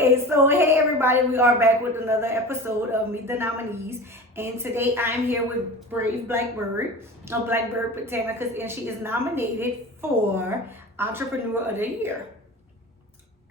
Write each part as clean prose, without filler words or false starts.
Okay, so hey everybody, we are back with another episode of Meet the Nominees, and today I'm here with Brave Blackbird, a Blackbird Botanicus, and she is nominated for Entrepreneur of the Year.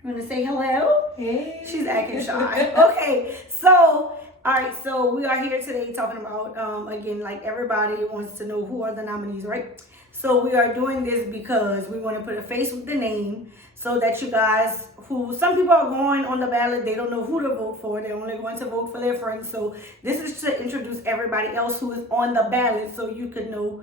You want to say hello? Hey. She's acting shy. Okay, so all right, so we are here today talking about again, like everybody wants to know who are the nominees, right? So we are doing this because we want to put a face with the name so that you guys who some people are going on the ballot, they don't know who to vote for. They're only going to vote for their friends. So this is to introduce everybody else who is on the ballot so you could know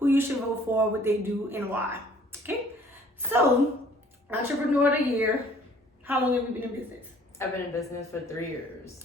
who you should vote for, what they do, and why. Okay? So, Entrepreneur of the Year. How long have you been in business? I've been in business for 3 years.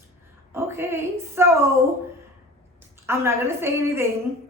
Okay, so I'm not gonna say anything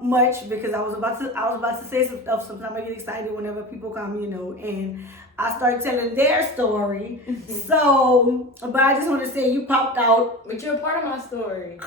much because I was about to say some stuff. Sometimes I get excited whenever people come, and I start telling their story. So, but I just want to say you popped out. But you're a part of my story.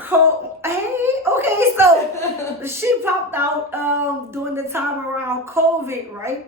Hey, okay, so she popped out during the time around COVID, right?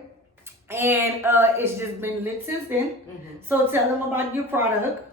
And it's just been lit since then. Mm-hmm. So tell them about your product.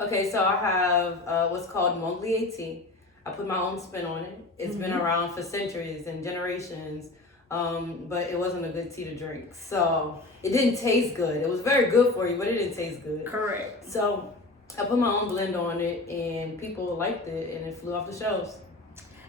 Okay, so I have what's called Maglier Tea. I put my own spin on it. It's been around for centuries and generations, but it wasn't a good tea to drink. So it didn't taste good. It was very good for you, but it didn't taste good. Correct. So I put my own blend on it, and people liked it, and it flew off the shelves.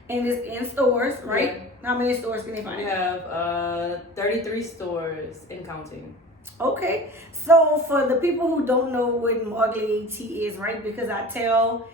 And it's in stores, right? Yeah. How many stores can they find We it? have 33 stores and counting. Okay, so for the people who don't know what Maglier Tea is, right? Because I tell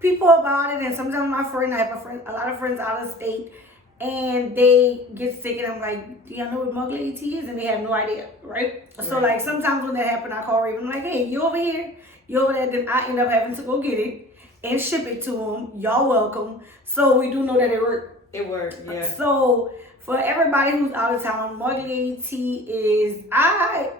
people about it, and sometimes I have a lot of friends out of state, and they get sick, and I'm like, do y'all know what Maglier Tea is? And they have no idea, right? So like sometimes when that happens, I call Raven, I'm like, hey, you over here, you over there, then I end up having to go get it and ship it to them. Y'all welcome. So we do know that it worked. It worked, yeah. So for everybody who's out of town, Maglier Tea is, prior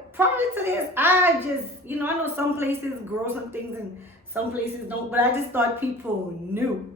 to this, I just, I know some places grow some things and some places don't, but I just thought people knew.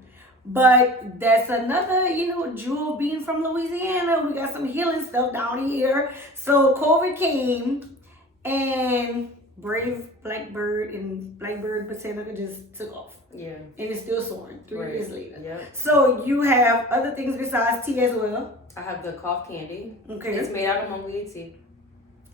But that's another, jewel being from Louisiana. We got some healing stuff down here. So COVID came and Brave Blackbird and Blackbird Botanica just took off. Yeah. And it's still soaring 3 years later. Yeah. So you have other things besides tea as well. I have the cough candy. Okay. It's made out of Maglier tea.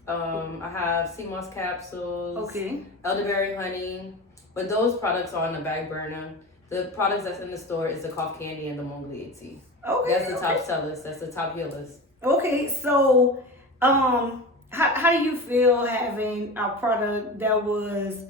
I have sea moss capsules. Okay. Elderberry honey. But those products are on the back burner. The products that's in the store is the cough candy and the Maglier tea. Okay. That's the top sellers. That's the top healers. Okay. So, how do you feel having a product that was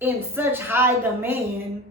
in such high demand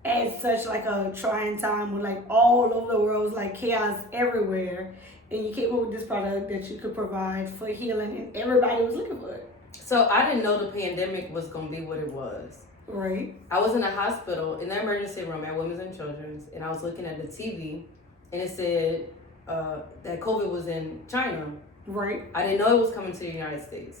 at such like a trying time with like all over the world, like chaos everywhere, and you came up with this product that you could provide for healing and everybody was looking for it? So I didn't know the pandemic was going to be what it was. Right. I was in a hospital in the emergency room at Women's and Children's, and I was looking at the TV, and it said that COVID was in China. Right. I didn't know it was coming to the United States.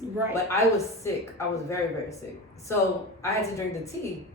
Right. But I was sick. I was very, very sick. So I had to drink the tea.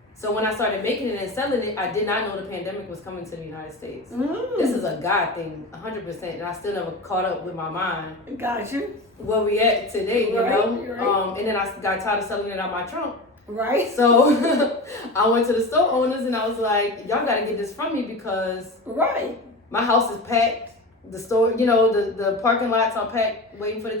So when I started making it and selling it, I did not know the pandemic was coming to the United States. This is a God thing, 100%. And I still never caught up with my mind. Gotcha. Where we at today, Right. And then I got tired of selling it out my trunk. Right. So I went to the store owners and I was like, y'all got to get this from me because Right. my house is packed. The store, the parking lots are packed waiting for the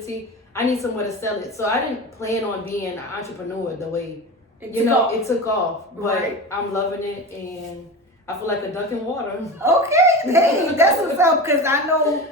tea. I need somewhere to sell it. So I didn't plan on being an entrepreneur the way, it took off. But Right. I'm loving it and I feel like a duck in water. Okay. Hey, that's what's up, because I know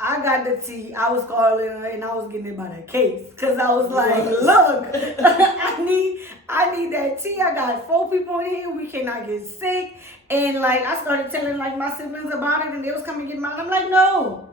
I got the tea. I was calling her and I was getting it by the case. Because I was like, look, I need that tea. I got 4 people in here. We cannot get sick. And like I started telling like my siblings about it and they was coming to get mine. I'm like, no.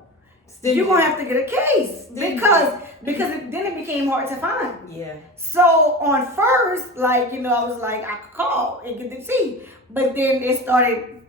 You're going to have to get a case. Because then it became hard to find. Yeah. So on first, I was like, I could call and get the tea. But then it started,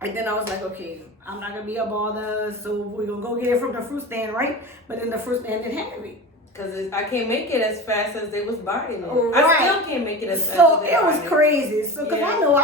and then I was like, okay, I'm not going to be a bother, so we're going to go get it from the fruit stand, right? But then the fruit stand didn't have it. Because I can't make it as fast as they was buying it. Right. I still can't make it as fast So as they it was buying crazy. So, because Yeah. I know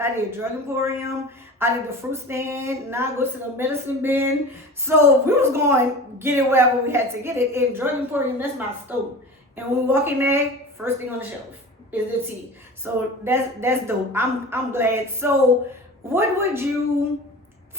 I did Drug Emporium, I did the fruit stand, now I go to the medicine bin. So we was going get it wherever we had to get it. And Drug Emporium, that's my store. And when we walk in there, first thing on the shelf is the tea. So that's dope. I'm glad. So what would you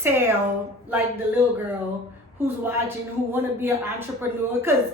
tell like the little girl who's watching who want to be an entrepreneur? Because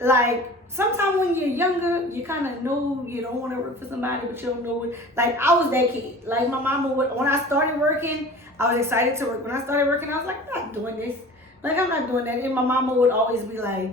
like sometimes when you're younger, you kind of know you don't want to work for somebody, but you don't know what. Like I was that kid. Like my mama would, when I started working, I was excited to work. When I started working, I was like, I'm not doing this. Like I'm not doing that. And my mama would always be like,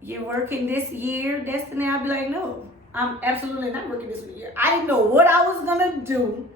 you're working this year, Destiny. I'd be like, no, I'm absolutely not working this year. I didn't know what I was gonna do,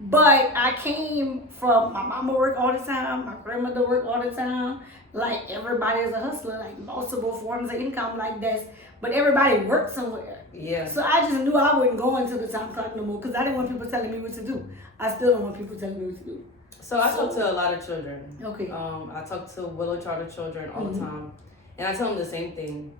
but I came from my mama work all the time, my grandmother work all the time. Like everybody is a hustler, like multiple forms of income like this. But everybody worked somewhere. Yeah. So I just knew I wouldn't go into the time clock no more because I didn't want people telling me what to do. I still don't want people telling me what to do. So I talk to a lot of children. Okay. I talk to Willow Charter children all the time. And I tell them the same thing.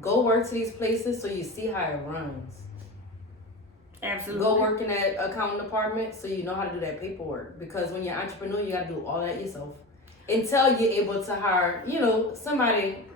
Go work to these places so you see how it runs. Absolutely. Go work in that accounting department so you know how to do that paperwork. Because when you're an entrepreneur, you got to do all that yourself. Until you're able to hire, somebody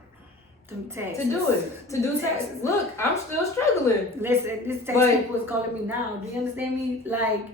to do it. To do taxes. Look, I'm still struggling. Listen, this tax people is calling me now. Do you understand me? Like,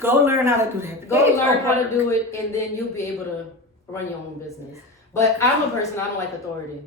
go learn how to do that. Go learn how to do it, and then you'll be able to run your own business. But I'm a person, I don't like authority.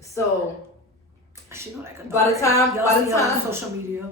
So, she don't like authority. by the time on social media.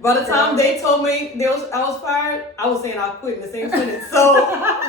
By the time they told me I was fired, I was saying I'll quit in the same sentence. So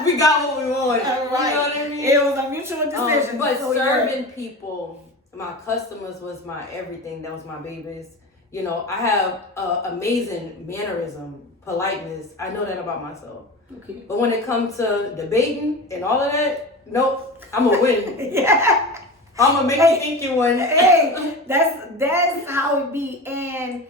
we got what we wanted. Right. You know what I mean? It was a mutual decision. But so serving people, my customers was my everything. That was my babies. I have amazing mannerism, politeness. I know that about myself. Okay. But when it comes to debating and all of that, nope, I'm going to win. Yeah. I'm going to make you think you win. Hey, that's how it be. And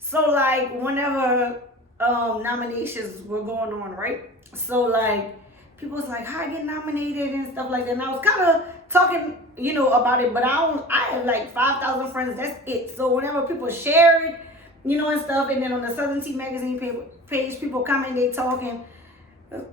so like whenever nominations were going on, right? So like people was like, how I get nominated and stuff like that. And I was kind of talking, about it, but I have like 5,000 friends. That's it. So whenever people share it, and stuff, and then on the Southern Tea Magazine page, people comment, they talking.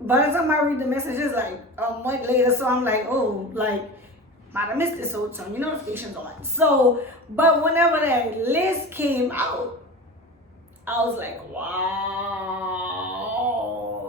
By the time I read the messages, like a month later, so I'm like, oh, like, might have missed it, so turn your notifications on. So, but whenever that list came out, I was like, wow,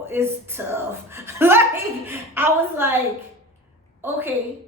it's tough. Like, I was like, okay,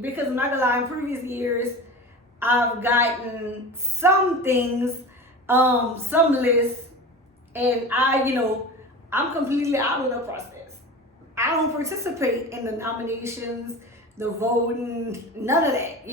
because I'm not gonna lie, in previous years, I've gotten some things, some lists, and I'm completely out of the process. I don't participate in the nominations, the voting, none of that,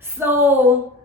So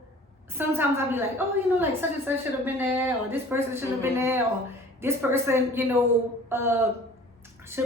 sometimes I'll be like, oh, like such and such should have been there, or this person should have been there, or this person, should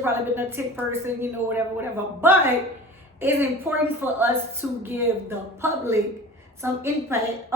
probably been a tip person, whatever. But it's important for us to give the public some input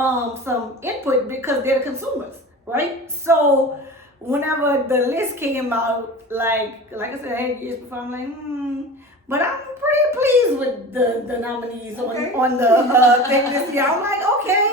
because they're consumers, right? So whenever the list came out, like I said, I had years before, I'm like, but I'm pretty pleased with the nominees on the thing this year. I'm like, okay.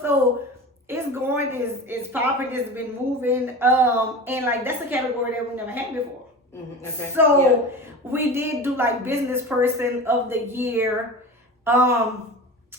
So it's going, it's popping, it's been moving. And like that's a category that we never had before. Okay. So we did do like business person of the year. And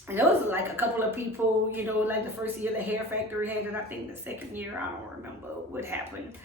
there was like a couple of people, like the first year the Hair Factory had it. I think the second year, I don't remember what happened.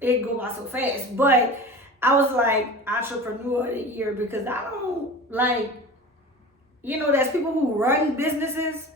It go by so fast. But I was like entrepreneur of the year because I don't like, there's people who run businesses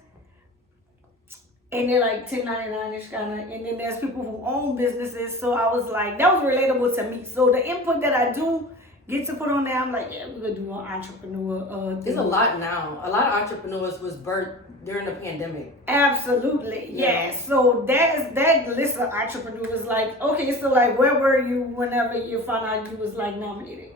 and they're like 1099-ish kind of, and then there's people who own businesses. So I was like, that was relatable to me. So the input that I do get to put on there, I'm like, yeah, we're gonna do an entrepreneur thing. There's a lot now. A lot of entrepreneurs was birthed during the pandemic. Absolutely, yeah. So that list of entrepreneurs, like, okay, so like, where were you whenever you found out you was like nominated?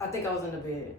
I think I was in the bed.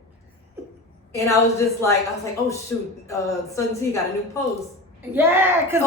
And I was like, oh shoot, Southern Tea got a new post. Yeah, cause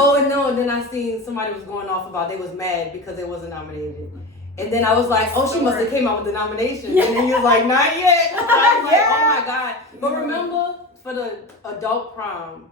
then I seen somebody was going off about they was mad because they wasn't nominated. And then I was like, oh, she must have came out with the nomination. Yeah. And then he was like, not yet. I was like, oh my God. But remember, for the adult prom,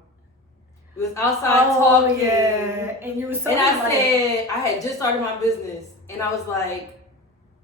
it was outside talking. Yeah. And you were so And I said, I had just started my business. And I was like,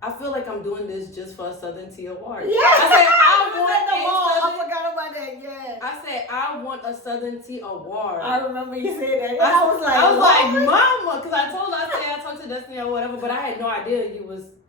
I feel like I'm doing this just for a Southern Tea Award. Yeah. I said, I want them all. I Southern. forgot about that. Yeah. I said I want a Southern Tea award. I remember you said that. I was like, Mama, because I told her, I talked to Destiny or whatever, but I had no idea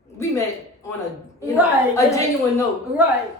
we met on a genuine note. Right.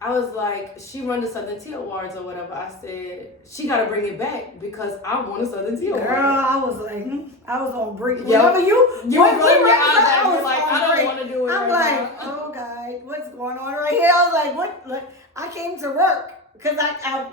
I was like, she run the Southern Tea Awards or whatever. I said, she got to bring it back because I want a Southern Tea Award. Girl, I was like, I was on break. Yep. Whenever you rolled your eyes at me like, I don't want to do it I'm right like, now. oh, God, what's going on right here? I was like, what? Like, I came to work because I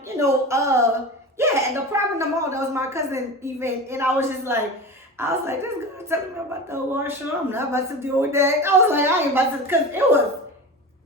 and the problem in the mall, that was my cousin event, and I was just like, this girl telling me about the award show. I'm not about to deal with that. I was like, I ain't about to, because it was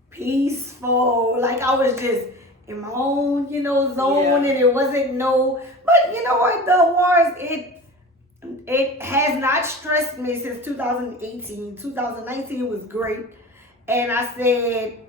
peaceful. Like, I was just in my own, zone, and it wasn't but you know what? The awards, it has not stressed me since 2018. 2019 was great. And I said,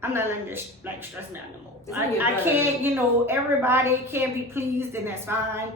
I'm not letting this stress me out no more. I can't, everybody can't be pleased, and that's fine.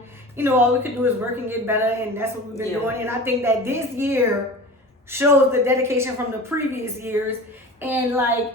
All we can do is work and get better, and that's what we've been doing. And I think that this year shows the dedication from the previous years. And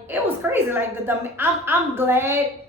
it was crazy. I'm glad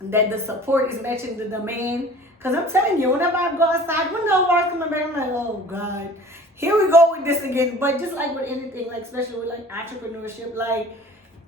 that the support is matching the demand. Cause I'm telling you, whenever I go outside, when the awards coming back, I'm like, oh God, here we go with this again. But just like with anything, especially with entrepreneurship,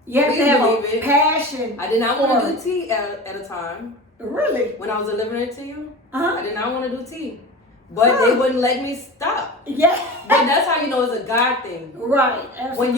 you have to have a passion. I did not want to do tea at a time. Really? When I was delivering it to you, I did not want to do tea. But they wouldn't let me stop. Yeah. But that's how you know it's a God thing. Right. Absolutely. When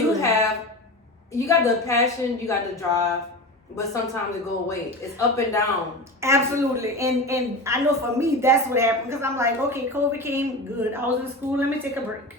you got the passion, you got the drive, but sometimes it go away. It's up and down. Absolutely. And I know for me, that's what happened. Because I'm like, okay, COVID came, good. I was in school, let me take a break.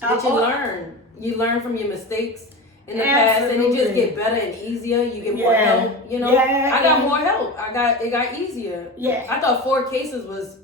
But you learn. You learn from your mistakes in the past, and it just get better and easier. You get more help. I got more help. It got easier. Yeah. I thought 4 cases was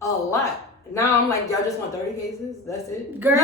a lot. Now I'm like, y'all just want 30 cases? That's it? Girl,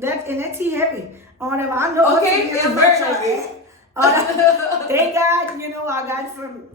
that tea heavy. I know. Okay, it's very heavy. Thank God, I got some,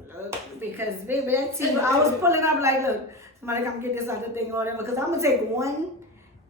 because baby, that tea, I was pulling up like, look, somebody come get this out the thing or whatever, because I'm going to take one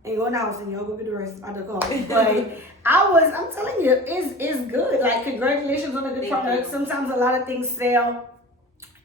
and go in the house and y'all go get the rest out the car. But I'm telling you, it's good. Congratulations on a good product. Sometimes a lot of things sell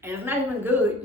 and it's not even good.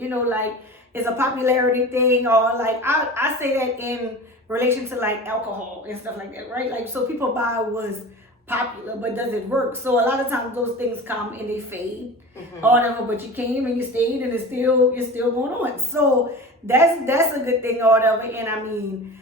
It's a popularity thing, or I say that in relation to alcohol and stuff like that, right? So people buy was popular, but does it work? So a lot of times those things come and they fade or whatever, but you came and you stayed and it's still going on. So that's a good thing or whatever. And I mean,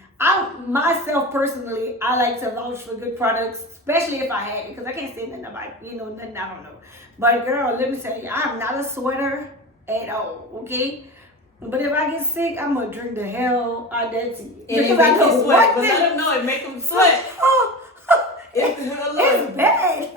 myself personally, I like to vouch for good products, especially if I had it, because I can't say nothing about, nothing I don't know. But girl, let me tell you, I'm not a sweater at all, okay? But if I get sick, I'm gonna drink the hell out of that tea. And it make you sweat. But let them know it make them sweat. It's bad.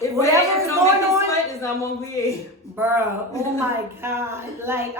If whatever is going on, sweat is Maglier. Bro, oh my God. I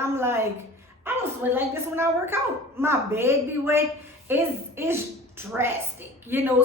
don't sweat like this when I work out. My bed be wet. It's drastic,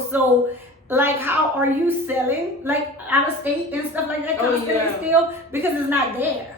so how are you selling out of state and stuff like that kind of thing still, because it's not there?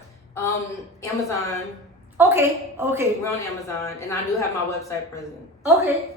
Amazon. Okay. We're on Amazon, and I do have my website present. Okay.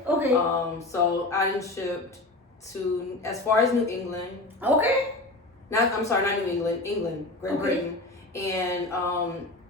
So I shipped to as far as New England. Okay. Not New England, England, Great Britain, and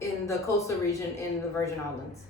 in the coastal region in the Virgin Islands.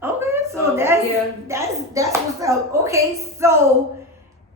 Okay, so that's what's up. Okay, so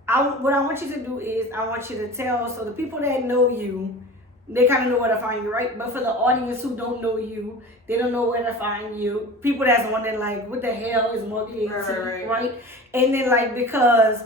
what I want you to do is I want you to tell, so the people that know you, they kind of know where to find you, right? But for the audience who don't know you, they don't know where to find you. People that's wondering what the hell is Maglier Tea, right? And then because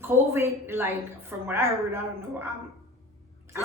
COVID, from what I heard, I don't know, I'm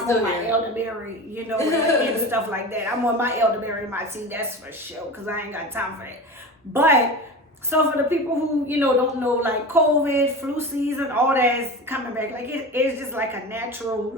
on my elderberry, and stuff like that. I'm on my elderberry and my tea, that's for sure, because I ain't got time for that. But, so for the people who, don't know, COVID, flu season, all that's coming back, it's just a natural,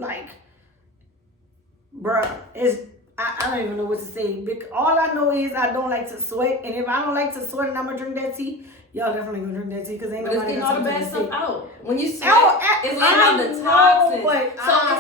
bruh, I don't even know what to say. All I know is I don't like to sweat, and if I don't like to sweat and I'm going to drink that tea, y'all definitely gonna drink that tea, because ain't nobody getting all the bad stuff out. When you sweat, it's letting out the toxins. So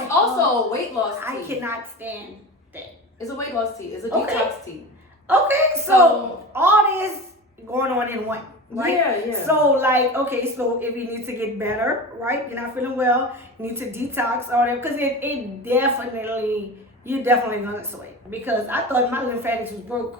it's also a weight loss tea. I cannot stand that. It's a weight loss tea. It's a detox tea. Okay, so all this, going on in one. Right? Yeah. So like, okay, so if you need to get better, right? You're not feeling well, you need to detox or whatever, because it definitely, you're definitely gonna sweat. Because I thought my lymphatics was broke.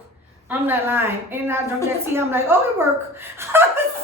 I'm not lying. And I drank that tea, I'm like, oh, it worked.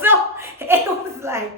So it was like,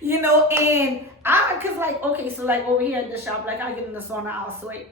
you know, and cause like, okay, so like over here at the shop, like I get in the sauna, I'll sweat.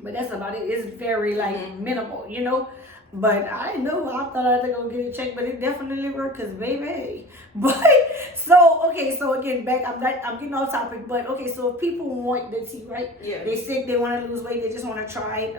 But that's about it. It's very like minimal, you know. But I didn't know. I thought I had to go get it checked, but it definitely worked, cause baby. But so okay, so again, I'm getting off topic. But okay, so if people want the tea, right? Yeah. They sick, they want to lose weight, they just want to try it.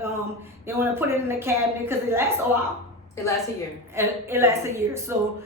They want to put it in the cabinet because it lasts a while. It lasts a year. It lasts a year. So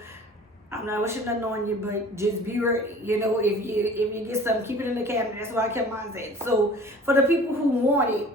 I'm not wishing nothing on you, but just be ready. You know, if you get something, keep it in the cabinet. That's why I kept mine at. So for the people who want it,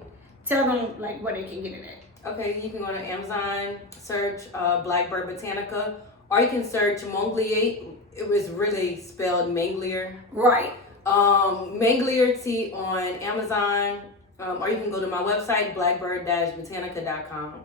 tell them like where they can get it at. Okay, you can go to Amazon, search Blackbird Botanica, or you can search Maglier. It was really spelled Maglier. Right. Maglier Tea on Amazon, or you can go to my website, blackbird-botanica.com.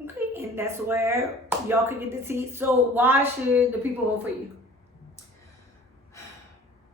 Okay, and that's where y'all can get the tea. So why should the people vote for you?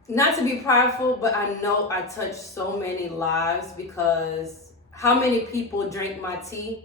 Not to be prideful, but I know I touched so many lives, because how many people drank my tea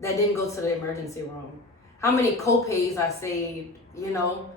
that didn't go to the emergency room? How many co-pays I saved, you know?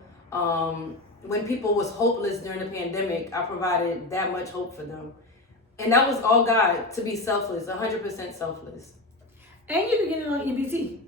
When people was hopeless during the pandemic, I provided that much hope for them. And that was all God, to be selfless, 100% selfless. And you can get it on EBT.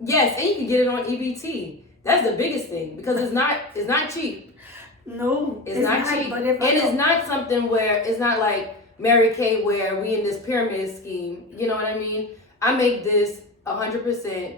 Yes, and you can get it on EBT. That's the biggest thing, because it's not cheap. No, it's not cheap. But and it's not something where, it's not like Mary Kay where we in this pyramid scheme. You know what I mean? I make this 100%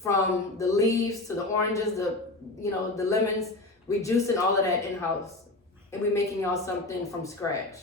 from the leaves to the oranges, the lemons. We juicing all of that in-house. And we making y'all something from scratch.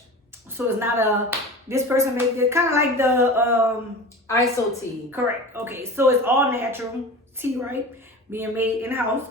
So it's not this person made it, kind of like the ISO tea. Correct. Okay, so it's all natural tea, right? Being made in-house.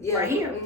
Yeah. Right here.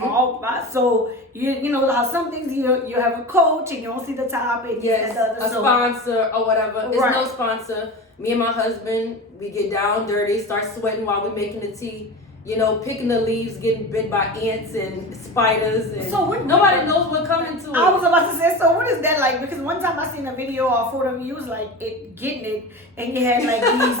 So you know how some things you have a coach and you don't see the top and a sponsor or whatever. It's no sponsor. Me and my husband, we get down dirty, start sweating while we're making the tea. You know, picking the leaves, getting bit by ants and spiders, and so nobody knows what coming to it. I was about to say, so what is that like? Because one time I seen a video or a photo of you was like getting it, and you had like these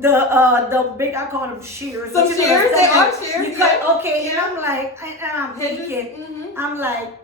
the big, I call them shears. Some shears, they are shears. Okay, and I'm like, and I'm thinking, I'm like,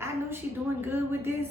I know she doing good with this.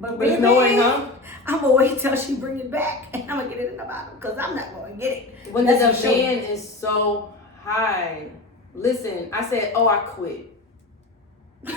But baby, knowing, huh? I'm gonna wait till she bring it back, and I'm gonna get it in the bottle, because I'm not gonna get it. When the demand is so high. Listen, I said, I quit.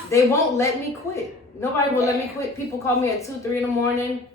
They won't let me quit. Nobody will let me quit. People call me at 2, 3 in the morning.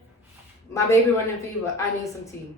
My baby running fever. I need some tea.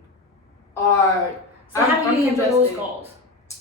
Or so how do you handle those calls?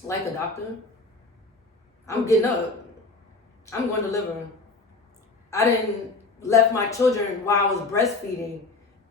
Like a doctor. I'm getting up. I'm going to deliver. I didn't left my children while I was breastfeeding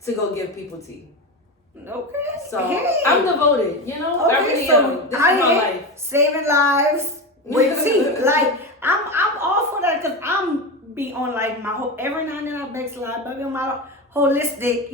to go give people tea. Okay. So I'm devoted, you know. Okay, I really so am. This is my life. Saving lives with tea. Like I'm all for that, because I'm be on like my whole every now and then I backslide, but on my holistic,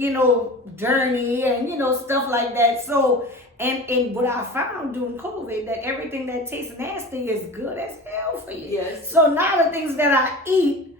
journey and stuff like that. So and what I found during COVID, that everything that tastes nasty is good as hell for you. Yes. So now the things that I eat,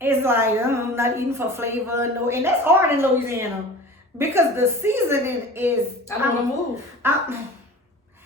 it's like I'm not eating for flavor, no, and that's hard in Louisiana because the seasoning is. I don't want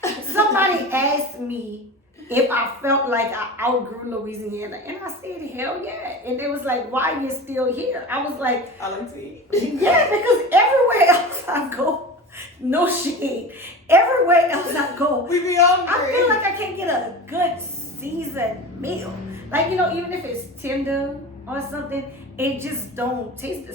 to move. Somebody asked me if I felt like I outgrew Louisiana, and I said, hell yeah. And they was like, why are you still here? I was like, I like to eat. Yeah, because everywhere else I go, no shade. Everywhere else I go, we be hungry. I feel like I can't get a good seasoned meal. Like, even if it's tender or something, it just don't taste the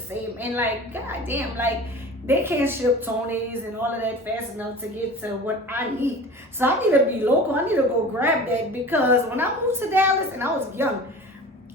same. And like, goddamn, like they can't ship Tony's and all of that fast enough to get to what I need. So I need to be local. I need to go grab that, because when I moved to Dallas and I was young,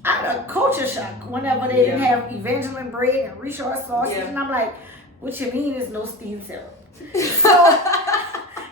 I had a culture shock whenever they didn't have Evangeline bread and Richard sausage. And I'm like, what you mean is no steamed syrup? So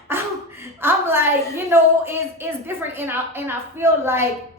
I'm like, it's different. And I feel like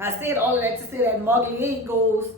I said all of that to say that Maglier goes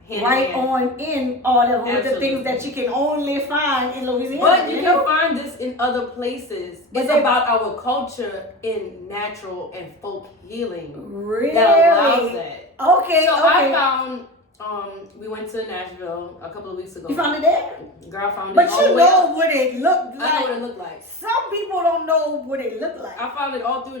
right on in all of with the things that you can only find in Louisiana. But you can find this in other places. But It's about our culture in natural and folk healing. Really? That allows that. Okay. So okay. I found, we went to Nashville a couple of weeks ago. You found it there? Girl found But it all you the way know up. what it looked like. I know what it looked like. Some people don't know what it looked like. I found it all through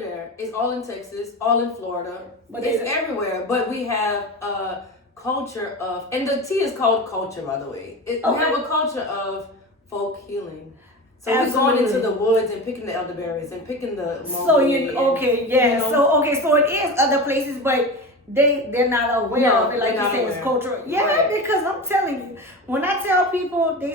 there. It's all in Texas, all in Florida. But it's everywhere. But we have a culture of, and the tea is called culture, by the way. We have a culture of folk healing. So we're going into the woods and picking the elderberries and picking the so you okay, yeah. You know, so it is other places, but they're not aware of it, like you said, it's cultural. Yeah, right. Because I'm telling you, when I tell people they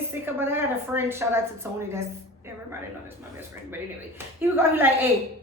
sick about it, I had a friend, shout out to Tony, that's everybody knows that's my best friend. But anyway, he would go, he like, hey,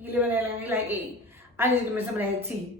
you live in Atlanta, he like, hey, I need to give me some of that tea.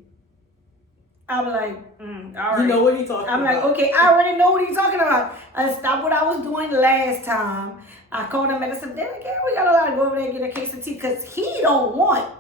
I'm like, all right. You know what he's talking about. I'm like, okay, I already know what he's talking about. I stopped what I was doing last time. I called him and I said, damn it, we got a lot to go over there and get a case of tea, because he don't want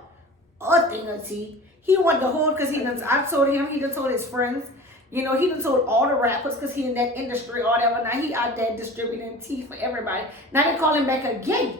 a thing of tea. He want the whole, because I told him, he done told his friends, you know, he done told all the rappers, because he in that industry, all that. Now he out there distributing tea for everybody. Now they call him back again.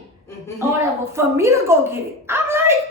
Or whatever, for me to go get it. I'm like,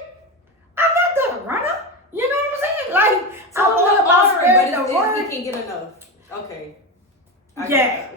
I'm not the runner. You know what I'm saying? Like, so I'm all about spreading the word. We can't get enough. Okay.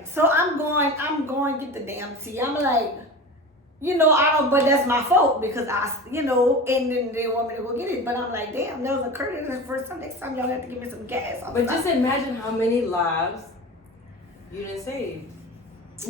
So I'm going to get the damn tea. I'm like, you know, I don't, but that's my fault, because you know, and then they want me to go get it. But I'm like, damn, that was a courtesy. The first time, next time y'all have to give me some gas. But just imagine how many lives you didn't save.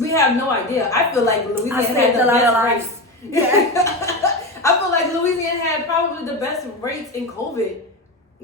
We have no idea. I feel like Louisiana had the best rates. Yeah. I feel like Louisiana had probably the best rates in COVID,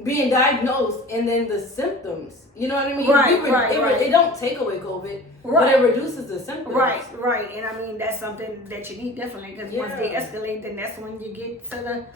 being diagnosed, and then the symptoms. You know what I mean? Right. It don't take away COVID, but it reduces the symptoms. Right. And I mean, that's something that you need definitely, because once they escalate, then that's when you get to the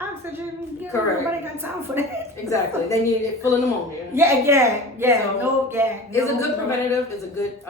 oxygen. You know, correct. Nobody got time for that. Exactly. Then you get full of pneumonia. Yeah. So, it's a good preventative. It's a good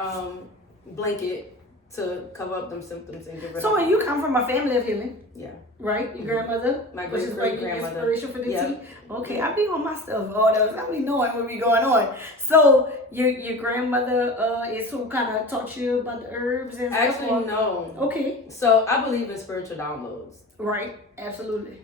blanket to cover up them symptoms and get rid So of them. you come from a family of healing. Yeah. Right? Your grandmother? My great-grandmother. Inspiration for the tea? Okay, Yeah. I be on my stuff. Oh, that was how we knowing what be going on. So your grandmother is who kind of taught you about the herbs and stuff? Actually, no. Okay. So I believe in spiritual downloads. Right. Absolutely.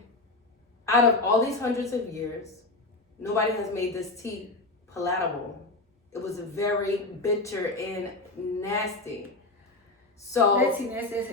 Out of all these hundreds of years, nobody has made this tea palatable. It was very bitter and nasty. So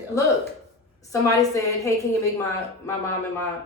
look, somebody said, hey, can you make my mom and my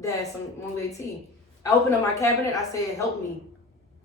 dad some Maglier tea? I opened up my cabinet. I said, help me.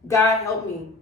God, help me.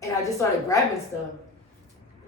And I just started grabbing stuff.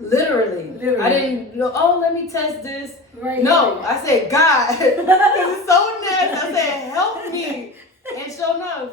Literally. I didn't go, oh, let me test this. Right. No, I said, God, because it's so nasty. I said, help me. And sure enough,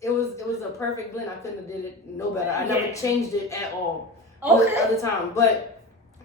it was a perfect blend. I couldn't have did it no better. I never changed it at all. Okay. Other time. But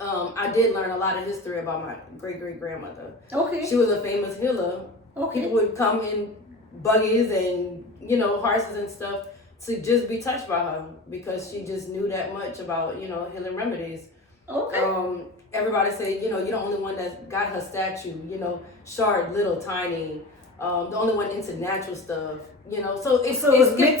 I did learn a lot of history about my great-great-grandmother. Okay. She was a famous healer. Okay. People would come in buggies and, you know, horses and stuff to just be touched by her, because she just knew that much about, you know, healing remedies. Okay. Everybody say, you know, you're the only one that got her statue, you know, short, little, tiny. The only one into natural stuff, you know. So it's meant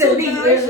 to be. It was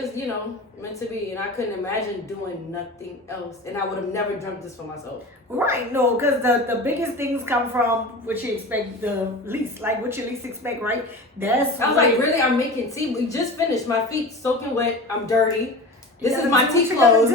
just, you know, meant to be. And I couldn't imagine doing nothing else. And I would have never dreamt this for myself. Right, no, because the biggest things come from what you expect the least, like what you least expect, right? I was like, really? I'm making tea? We just finished. My feet soaking wet. I'm dirty. This is my tea clothes.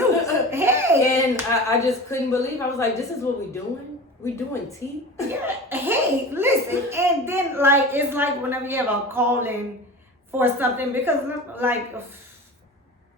Hey. And I just couldn't believe. I was like, this is what we doing? We doing tea? Yeah. Hey, listen. And then, like, it's like whenever you have a calling for something, because, like,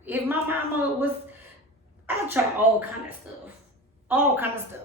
if my mama was, I try all kind of stuff.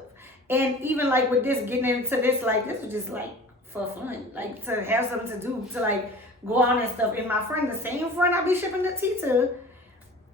And even, like, with this, getting into this, like, this was just, like, for fun. Like, to have something to do, to, like, go out and stuff. And my friend, the same friend I be shipping the tea to,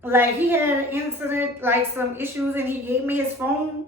like, he had an incident, like, some issues, and he gave me his phone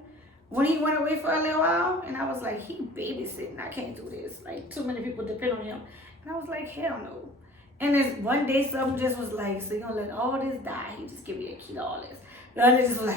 when he went away for a little while. And I was like, he babysitting. I can't do this. Like, too many people depend on him. And I was like, hell no. And then one day, something just was like, so you gonna let all this die? He just give me a key to all this. And it just was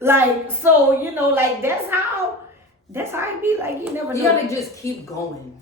like, so, you know, like, that's how it be. Like, you never know. You gotta just keep going.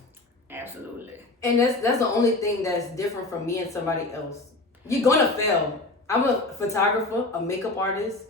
Absolutely. And that's the only thing that's different from me and somebody else. You're gonna fail. I'm a photographer, a makeup artist.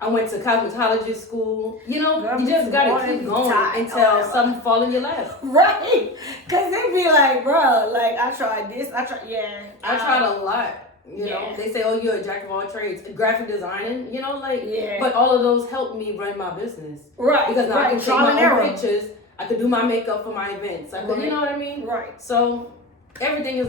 I went to cosmetology school. You know, Girl, you just gotta keep going until something fall in your lap. Right. Cause they be like, bro, like I tried this, I tried a lot. You know, they say, oh, you're a jack of all trades. Graphic designing, you know, like, yeah. But all of those helped me run my business. Right. Because now I can take my own pictures. I could do my makeup for my events. I could, you know what I mean? Right. So everything is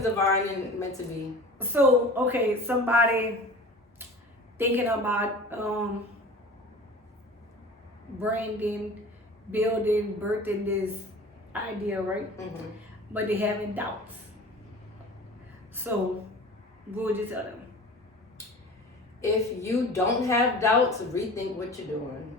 divine and meant to be. So, okay, somebody thinking about branding, building, birthing this idea, right? Mm-hmm. But they having doubts. So, what would you tell them? If you don't have doubts, rethink what you're doing.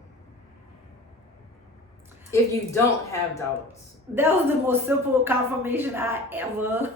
If you don't have doubts. That was the most simple confirmation I ever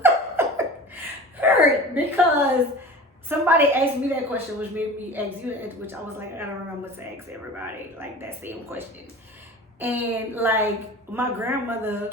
heard, because somebody asked me that question, which made me ask you that, which I was like, I gotta remember to ask everybody like that same question. And like my grandmother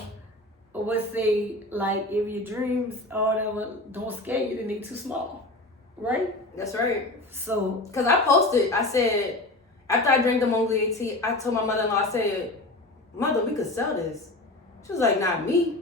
would say, like, if your dreams or whatever don't scare you, then they too small, right? That's right. So, because I posted, I said, after I drank the Maglier tea, I told my mother-in-law, I said, Mother, we could sell this. She was like, not me.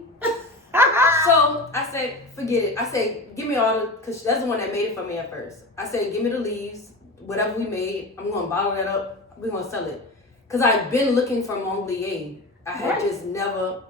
So I said, forget it. I said, give me all the, because that's the one that made it for me at first. I said, give me the leaves, whatever we made, I'm going to bottle that up, we're going to sell it. Because I've been looking for Maglier. I had just never,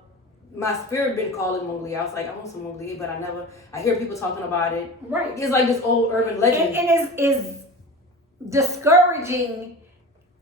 my spirit been calling Maglier. I was like, I want some Maglier, but I hear people talking about it. Right. It's like this old urban legend. And it's discouraging,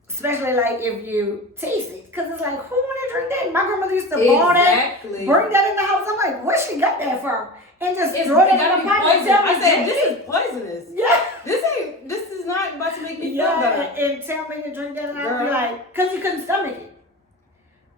especially like if you taste it, because it's like, who want to drink that? My grandmother used to boil that, bring that in the house. I'm like, where she got that from? And just throw it in the pot. I said, this is poisonous. Yeah. This is not about to make me feel better. And tell me to drink that, and I'd be like, because you couldn't stomach it.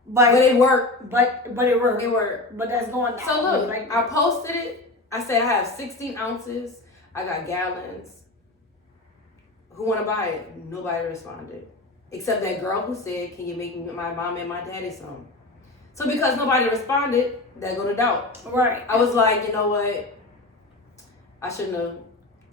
But it worked. But it worked. It worked. But that's going down. So look, like, I posted it. I said I have 16 ounces. I got gallons. Who want to buy it? Nobody responded. Except that girl who said, can you make my mom and my daddy some? So because nobody responded, that go to doubt. Right. I was like, you know what? I shouldn't have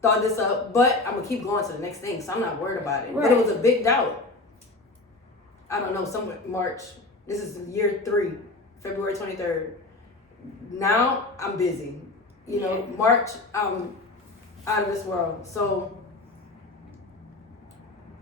thought this up, but I'm going to keep going to the next thing, so I'm not worried about it. Right. But it was a big doubt. I don't know, somewhere March. This is year 3, February 23rd. Now I'm busy. You know, March, I'm out of this world. So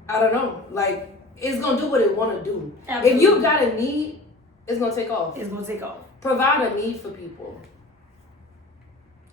I don't know. Like, it's going to do what it want to do. Absolutely. If you got a need, it's going to take off. It's going to take off. Provide a need for people.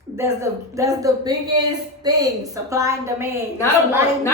That's the biggest thing. Supply and demand. Not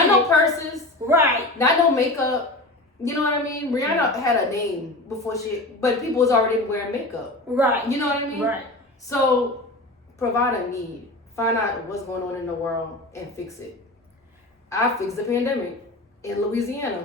no purses. Right. Not no makeup. You know what I mean? Rihanna had a name before but people was already wearing makeup. Right. You know what I mean? Right. So provide a need. Find out what's going on in the world and fix it. I fixed the pandemic in Louisiana.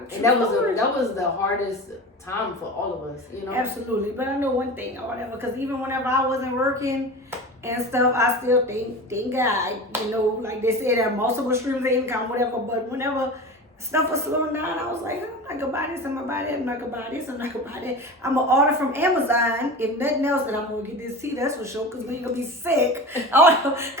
And that was the hardest time for all of us, you know? Absolutely. But I know one thing or whatever, because even whenever I wasn't working and stuff, I still thank God, you know, like they said, there are multiple streams of income, whatever. But whenever stuff was slowing down, I was like, I'm not gonna buy this, I'm gonna buy that, I'm not gonna buy this, I'm not gonna buy that. I'm gonna order from Amazon, if nothing else, then I'm gonna get this tea, that's for sure, because we ain't gonna be sick. Because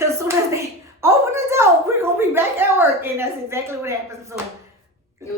as soon as they open the door, we're gonna be back at work. And that's exactly what happened. So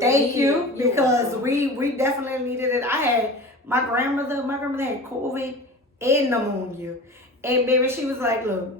thank you, because we definitely needed it. I had my grandmother had COVID and pneumonia. And baby, she was like, look,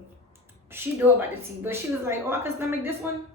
she knew about the tea, but she was like, oh, I can stomach this one?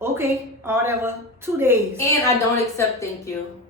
Okay, or whatever, 2 days. And I don't accept thank you.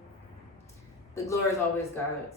The glory is always God's.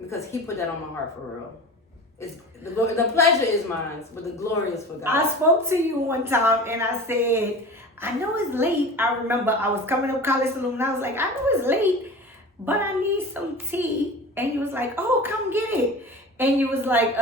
Because he put that on my heart for real. The pleasure is mine, but the glory is for God. I spoke to you one time and I said, I know it's late. I remember I was coming up College Saloon and I was like, I know it's late, but I need some tea. And you was like, oh, come get it. And you was like,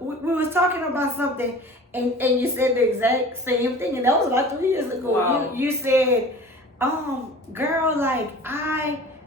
we was talking about something and you said the exact same thing. And that was about 3 years ago. Wow. You said, girl, like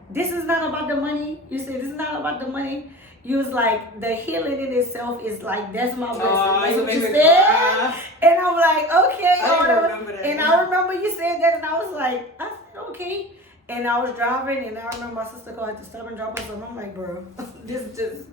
this is not about the money. You said, this is not about the money. You was like, the healing in itself is like, that's my blessing. That's what you said. And I'm like, okay. I remember that. And I remember you said that, and I was like, I said, okay. And I was driving, and I remember my sister called to stop and drop us, and I'm like, bro, this just...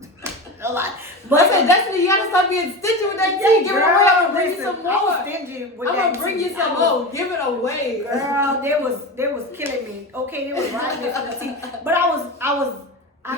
a lot. But I But said, Destiny, you gotta stop being stingy with that tea. Give it away. I'm gonna bring you some I more. was stingy with I'm that gonna bring tea. you some more. Give it away. Girl, they was killing me. Okay, they was riding it for the tea. But I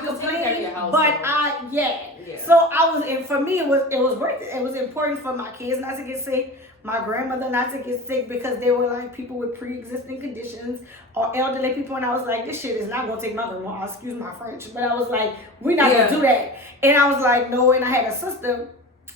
You was taking care of your complained, house, but though. yeah. Yeah. So I was, and for me, it was worth it. It was important for my kids not to get sick, my grandmother not to get sick, because they were like people with pre-existing conditions or elderly people, and I was like, this shit is not gonna take my grandma. Excuse my French, but I was like, we're not gonna do that. And I was like, no. And I had a sister.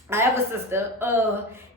I have a sister.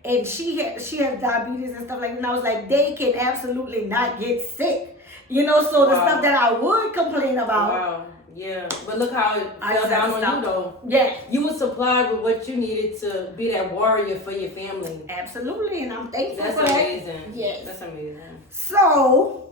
And she has diabetes and stuff like that. And I was like, they can absolutely not get sick. You know, so the stuff that I would complain about. Wow. Yeah, but look how it fell down on you though. Yeah. You were supplied with what you needed to be that warrior for your family. Absolutely, and I'm thankful That's for that. amazing. Yes. That's amazing. So,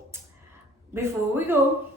before we go,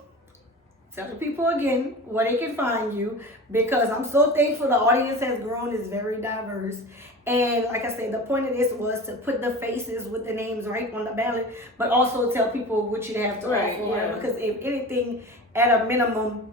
tell the people again where they can find you, because I'm so thankful the audience has grown. It's very diverse. And like I said, the point of this was to put the faces with the names right on the ballot, but also tell people what you have to offer. Yeah. Because if anything, at a minimum,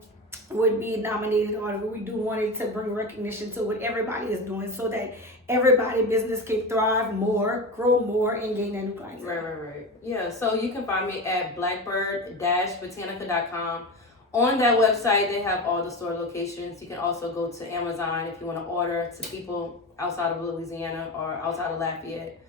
would be nominated, or we do want it to bring recognition to what everybody is doing, so that everybody business can thrive more, grow more, and gain that new clients. Right. Yeah, so you can find me at blackbird-botanica.com. On that website, they have all the store locations. You can also go to Amazon if you want to order to people outside of Louisiana or outside of Lafayette.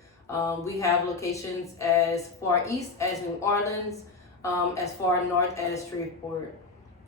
We have locations as far east as New Orleans, as far north as Shreveport.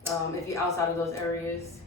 If you're outside of those areas,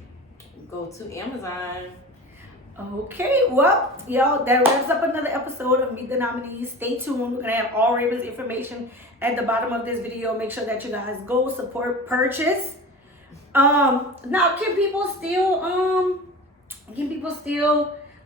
go to Amazon. Okay, well, y'all, that wraps up another episode of Meet the Nominees. Stay tuned. We're gonna have all Ravens information at the bottom of this video. Make sure that you guys go support, purchase. Now, can people still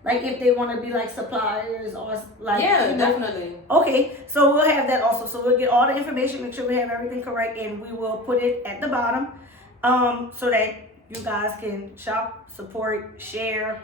like, if they want to be like suppliers or like, Yeah, definitely. Okay, so we'll have that also. So we'll get all the information, make sure we have everything correct, and we will put it at the bottom, so that you guys can shop, support, share.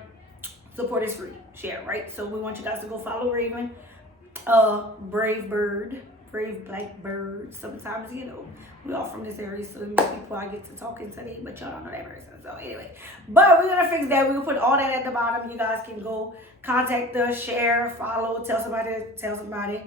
Support is free. Share, right? So we want you guys to go follow Raven, Brave Bird, Brave Blackbird. Sometimes, we all from this area, so many people I get to talking today, but y'all don't know that person. So anyway, but we're gonna fix that. We'll put all that at the bottom. You guys can go contact us, share, follow, tell somebody,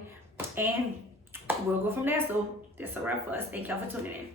and we'll go from there. So that's a wrap for us. Thank y'all for tuning in.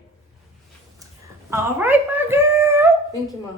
All right, my girl. Thank you, Mama.